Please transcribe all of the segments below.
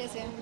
कैसे हैं?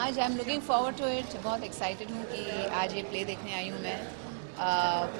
आज I am looking forward to it. बहुत एक्साइटेड हूँ कि आज ये प्ले देखने आई हूँ मैं।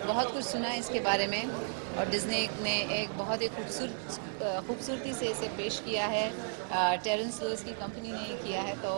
बहुत कुछ सुना है इसके बारे में और डिज्नी ने एक बहुत ही खूबसूरती से इसे पेश किया है। टेरेंस लुइस की कंपनी ने किया है, तो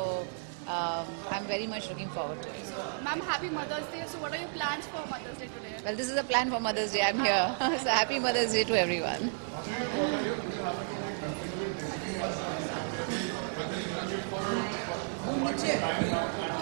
I am very much looking forward to it. Ma'am, happy Mother's Day. So, what are your plans for Mother's Day today? Well, this is a plan for Mother's Day. I'm here. So happy Mother's Day to everyone.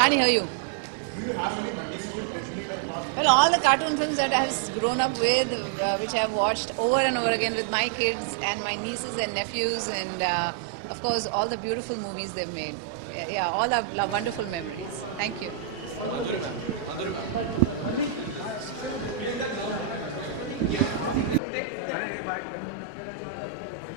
Can't hear you. Well, all the cartoon films that I have grown up with, which I have watched over and over again with my kids and my nieces and nephews, and of course all the beautiful movies they've made. Yeah, all are wonderful memories. Thank you.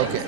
Okay.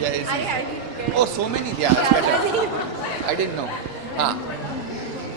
Yeah, is it? Oh, so many. Yeah, that's better. I didn't know.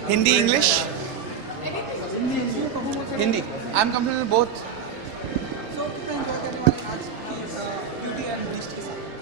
Hindi, English? Hindi. I'm comfortable with both.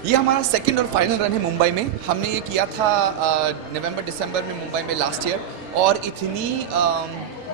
ये हमारा second और final run है मुंबई में। हमने ये किया था नवंबर दिसंबर में मुंबई में लास्ट ईयर, और इतनी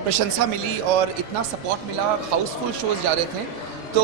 प्रशंसा मिली और इतना सपोर्ट मिला, हाउसफुल शोज जा रहे थे, तो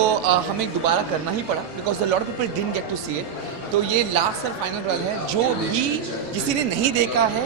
हमें दोबारा करना ही पड़ा because lot of people didn't get to see it. तो ये लास्ट और फाइनल रन है। जो भी किसी ने नहीं देखा है,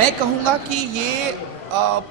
मैं कहूँगा कि ये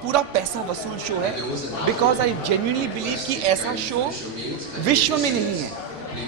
पूरा पैसा वसूल शो है, बिकॉज आई जेन्युइनली बिलीव कि ऐसा शो विश्व में नहीं है।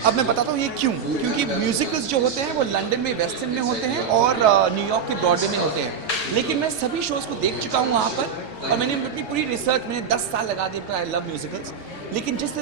अब मैं बताता हूँ ये क्यों। क्योंकि म्यूजिकल्स जो होते हैं वो लंदन में वेस्ट एंड में होते हैं और न्यूयॉर्क के ब्रॉडवे में होते हैं, लेकिन मैं सभी शोज़ को देख चुका हूँ वहाँ पर, और मैंने अपनी पूरी रिसर्च, मैंने 10 साल लगा दिए, बिकॉज आई लव म्यूजिकल्स। लेकिन जिस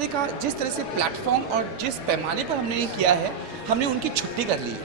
तरह से प्लेटफॉर्म और जिस पैमाने पर हमने ये किया है, हमने उनकी छुट्टी कर ली है,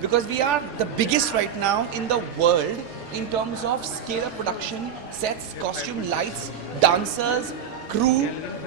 because we are the biggest right now in the world in terms of scale of production, sets, costume, lights, dancers, crew.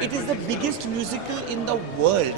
It is the biggest musical in the world.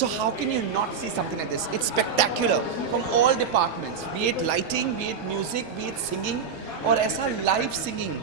So how can you not see something like this? It's spectacular from all departments, be it lighting, be it music, be it singing, और ऐसा live singing,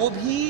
वो भी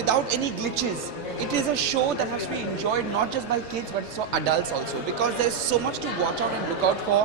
without any glitches. It is a show that has to be enjoyed not just by kids but for adults also, because there is so much to watch out and look out for.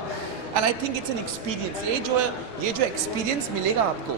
And I think it's an experience. ये जो experience मिलेगा आपको,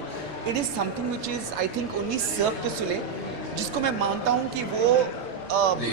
it is something which is I think only Cirque du Soleil, जिसको मैं मानता हूँ कि वो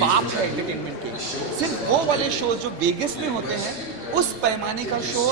बाप है एंटरटेनमेंट के। सिर्फ वो वाले शो जो वेगस में होते हैं, उस पैमाने का शो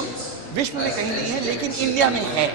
विश्व में कहीं नहीं है, लेकिन इंडिया में है।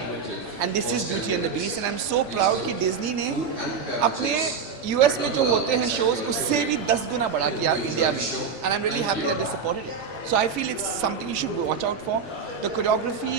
And this is beauty and the beast, and I am so proud कि डिज्नी ने अपने यूएस में जो होते हैं शोज, उससे भी 10 गुना बड़ा किया इंडिया में, and I am really happy that they supported it. So I feel it's something you should watch out for. The choreography,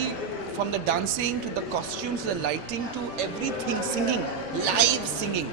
from the dancing to the costumes to the lighting to everything, singing, live singing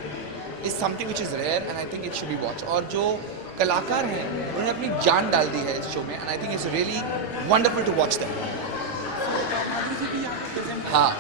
is something which is rare, and I think it should be watched. और जो कलाकार हैं उन्होंने अपनी जान डाल दी है इस शो में, and I think it's really wonderful to watch them. हाँ,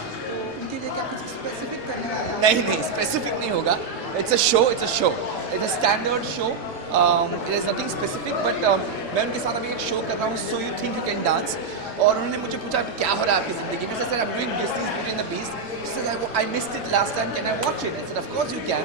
नहीं स्पेसिफिक नहीं होगा। It's a show. It's a standard show. There is nothing specific, but मैं उनके साथ अभी एक शो कर रहा हूँ, So You Think You Can Dance, और उन्होंने मुझे पूछा क्या हो रहा है आपकी ज़िंदगी में। I said I'm doing Disney's Beauty and the Beast. She said I missed it last time. Can I watch it? I said of course you can.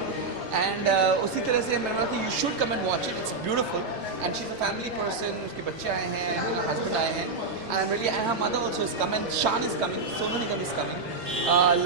And उसी तरह से मैंने बोला कि you should come and watch it. It's beautiful. And she's a family person. उसके बच्चे आए हैं, her husband आए हैं, and her mother also is coming. Shan is coming. Sonu Nigam is coming.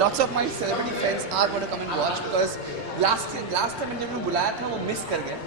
Lots of my celebrity friends are going to come and watch, because last time मैंने जब बुलाया था वो मिस कर गए।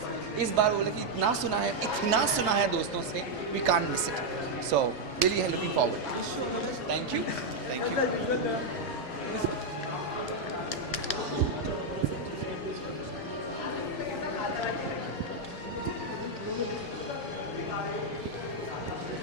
इस बार बोले कि इतना सुना है दोस्तों से, we can't miss it. So really looking forward. Thank you.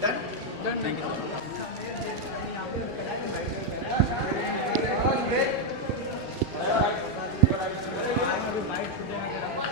Done. Thank you.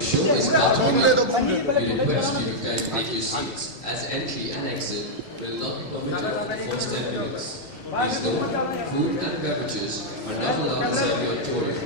Show is not only we request you guys take your seats, as entry and exit will not be permitted for the first 10 minutes. Please note, food and beverages are not allowed inside the auditorium.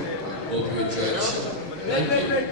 Hope you enjoy the show. Thank you.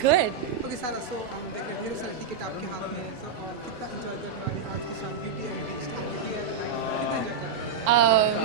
Good. Okay, Sarah, so मेरे सारे ticket आपके हाथ में है, so कितना enjoy कर रहा है आज की शाम BT है, कितना enjoy कर रहा है?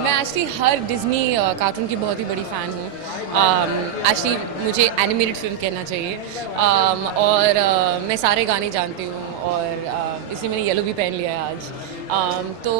मैं एक्चुअली हर डिज्नी कार्टून की बहुत ही बड़ी फ़ैन हूँ। एक्चुअली मुझे एनिमेटेड फिल्म कहना चाहिए, और मैं सारे गाने जानती हूँ, और इसलिए मैंने येलो भी पहन लिया है आज। तो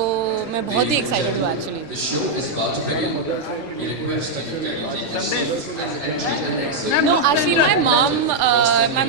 मैं बहुत ही एक्साइटेड हूँ actually. The show is about to begin. We request you to carry tickets as entry and exit. No, actually my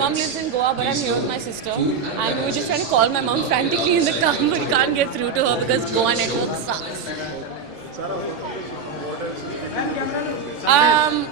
mom lives in Goa, but I'm here with my sister, and we were just trying to call my mom frantically in the car, but we can't get through to her because Goa network sucks.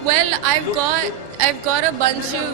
Well, I've got a bunch of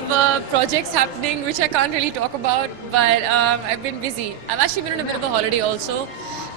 projects happening which I can't really talk about, but I've been busy. I've actually been on a bit of a holiday also,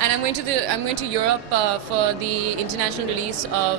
and I'm going to Europe for the international release of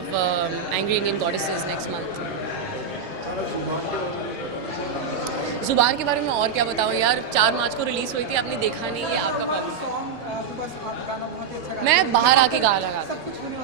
Angry Indian Goddesses next month. जुबान के बारे में और क्या बताऊँ यार, 4 मार्च को release हुई थी, आपने देखा नहीं, ये आपका प्रॉब्लम। मैं बाहर आके गा लगा था।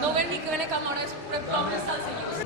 No, when I come out, I promise I'll see you.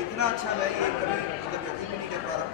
इतना अच्छा मैं ये कभी मतलब यकीन भी नहीं कर पा रहा हूँ।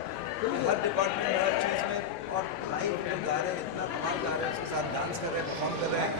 हर डिपार्टमेंट में, हर चीज़ में, और लाइव जो गा रहे हैं, इतना कमाल गा रहे हैं, उसके साथ डांस कर रहे हैं, परफॉर्म कर रहे हैं।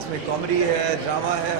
इसमें कॉमेडी है, ड्रामा है,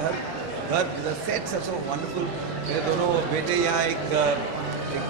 हर सेट्स आर सो वंडरफुल। मेरे दोनों बेटे यहाँ, एक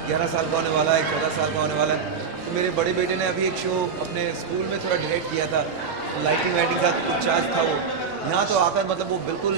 11 साल का होने वाला है, एक 14 साल का होने वाला है। तो मेरे बड़े बेटे ने अभी एक शो अपने स्कूल में थोड़ा डायरेक्ट किया था, लाइटिंग वाइटिंग का कुछ चार्ज था वो। यहाँ तो आकर मतलब वो बिल्कुल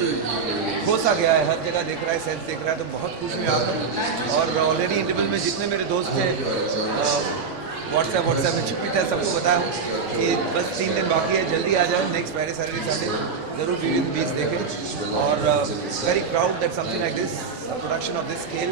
खोसा गया है, हर जगह देख रहा है, सेंस देख रहा है, तो बहुत खुश हुई आकर। और ऑलरेडी इंटरवल में जितने मेरे दोस्त थे व्हाट्सएप में छुट्टी था, सबको बताया हूँ कि बस 3 दिन बाकी है, जल्दी आ जाए, नेक्स्ट फ्राइडे सैटरडे संडे ज़रूर ब्यूटी एंड बीच देखें। और very proud that something like this production of this scale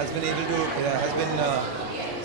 has been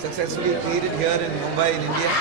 successfully created here in Mumbai in India,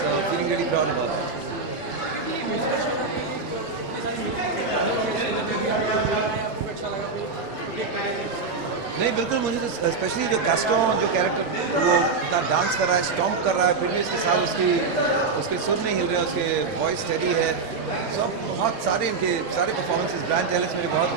so feeling really proud about that. नहीं बिल्कुल, मुझे तो specially जो कैस्टों जो character वो इतना डांस कर रहा है, स्टॉम्प कर रहा है, फिर भी इसके साथ उसके सुर नहीं हिल रहे हैं, उसके वॉइस स्टेडी है। सब बहुत सारे इनके सारे परफॉर्मेंसेस, ब्रायन टेलर्स मेरे बहुत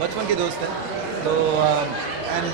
बचपन के दोस्त हैं, तो एंड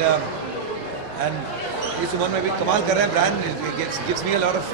इस उम्र में भी कमाल कर रहे हैं। Brian gives me a lot of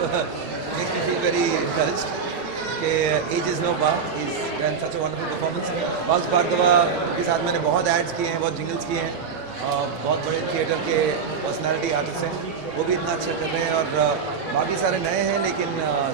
makes me feel very encouraged कि age is no bar, is done such a wonderful performance. वाल्स भार्गवा के साथ मैंने बहुत एड्स किए हैं, बहुत जिंगल्स किए हैं, बहुत बड़े थिएटर के पर्सनालिटी आर्टिस्ट हैं, वो भी इतना अच्छा कर रहे हैं। और बाकी सारे नए हैं, लेकिन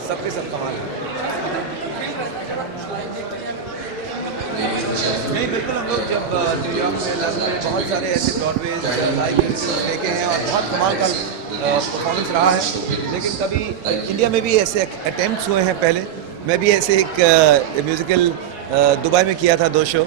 सबके सब कमाल हैं। नहीं बिल्कुल, हम लोग जब न्यूयॉर्क में, लंदन में बहुत सारे ऐसे ब्रॉडवेज लाइव म्यूजिकल्स देखे हैं और बहुत कमाल का परफॉर्मेंस रहा है। लेकिन कभी इंडिया में भी ऐसे अटेम्प्ट्स हुए हैं पहले। मैं भी ऐसे एक म्यूज़िकल दुबई में किया था, 2 शो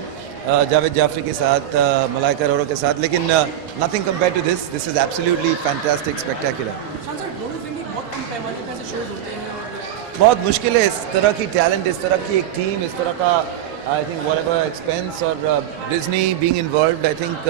जावेद जाफरी के साथ, मलाइका अरोड़ा के साथ, लेकिन nothing compare to this is absolutely fantastic, spectacular. बहुत मुश्किल है इस तरह की टैलेंट, इस तरह की एक टीम, इस तरह का I think whatever expense or Disney being involved, I think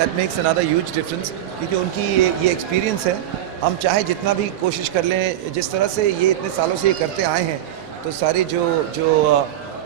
that makes another huge difference. क्योंकि उनकी ये एक्सपीरियंस है। हम चाहे जितना भी कोशिश कर लें, जिस तरह से ये इतने सालों से ये करते आए हैं, तो सारे जो जो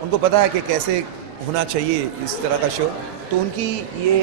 उनको पता है कि कैसे होना चाहिए इस तरह का शो, तो उनकी ये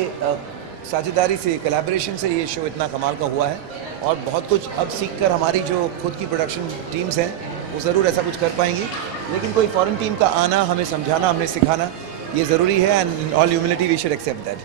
साझेदारी से, कोलैबोरेशन से ये शो इतना कमाल का हुआ है। और बहुत कुछ अब सीख कर हमारी जो खुद की प्रोडक्शन टीम्स हैं वो ज़रूर ऐसा कुछ कर पाएंगी, लेकिन कोई फॉरेन टीम का आना, हमें समझाना, हमें सिखाना, ये ज़रूरी है। And all humility we should accept that.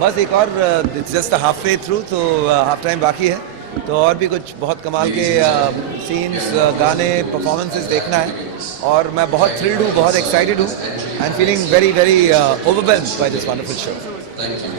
बस एक और जस्ट हाफ वे थ्रू, तो हाफ टाइम बाकी है, तो और भी कुछ बहुत कमाल के सीन्स, गाने, परफॉर्मेंसेस देखना है। और मैं बहुत थ्रिल्ड हूँ, बहुत एक्साइटेड हूँ, I am feeling very very overwhelmed by this wonderful show. Thank you.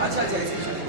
अच्छा अच्छा, ऐसी shooting।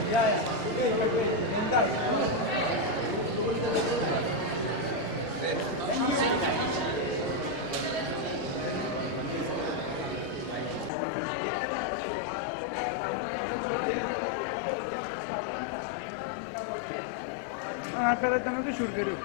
પહેલાં તમે શું શૂટ કર્યું?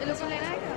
ये लोग को लेना है क्या?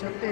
છઠ્ઠે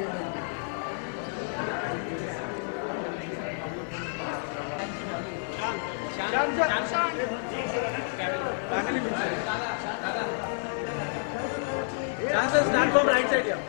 Stand from right side here.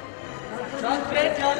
Shot straight, John.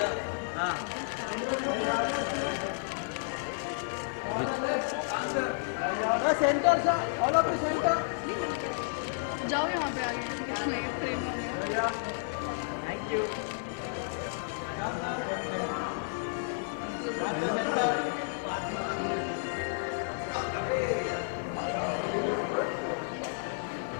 Centre sir, all of the centre. जाओ यहाँ पे आगे मैं फ्रेम में हूँ। Thank you.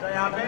सर यहाँ पे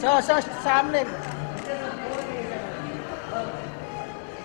सर सामने।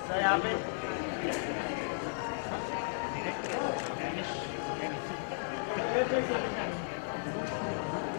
सर यहाँ पे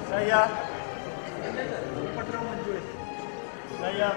सर यहाँ सर यहाँ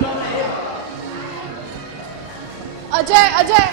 कौन आया? अजय अजय